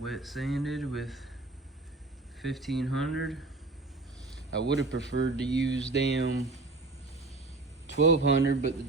wet sanded with 1500. I would have preferred to use damn 1200, but the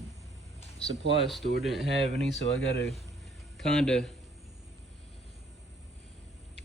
supply store didn't have any, so I gotta kinda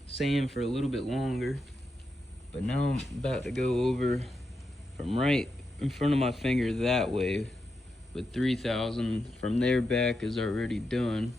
sand for a little bit longer. But now I'm about to go over from right in front of my finger that way with 3000. From there back is already done.